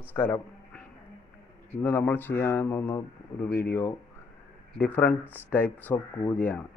നമസ്കാരം. ഇന്ന് നമ്മൾ ചെയ്യാൻ പോകുന്ന ഒരു വീഡിയോ ഡിഫറൻറ്റ് ടൈപ്സ് ഓഫ് കൂജയാണ്.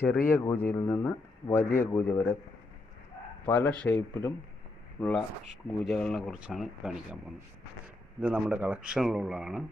ചെറിയ കൂജയിൽ നിന്ന് വലിയ കൂജ വരെ പല ഷേപ്പിലും ഉള്ള കൂജകളെ കുറിച്ചാണ് കാണിക്കാൻ പോകുന്നത്. ഇത് നമ്മുടെ കളക്ഷനിലുള്ളതാണ്.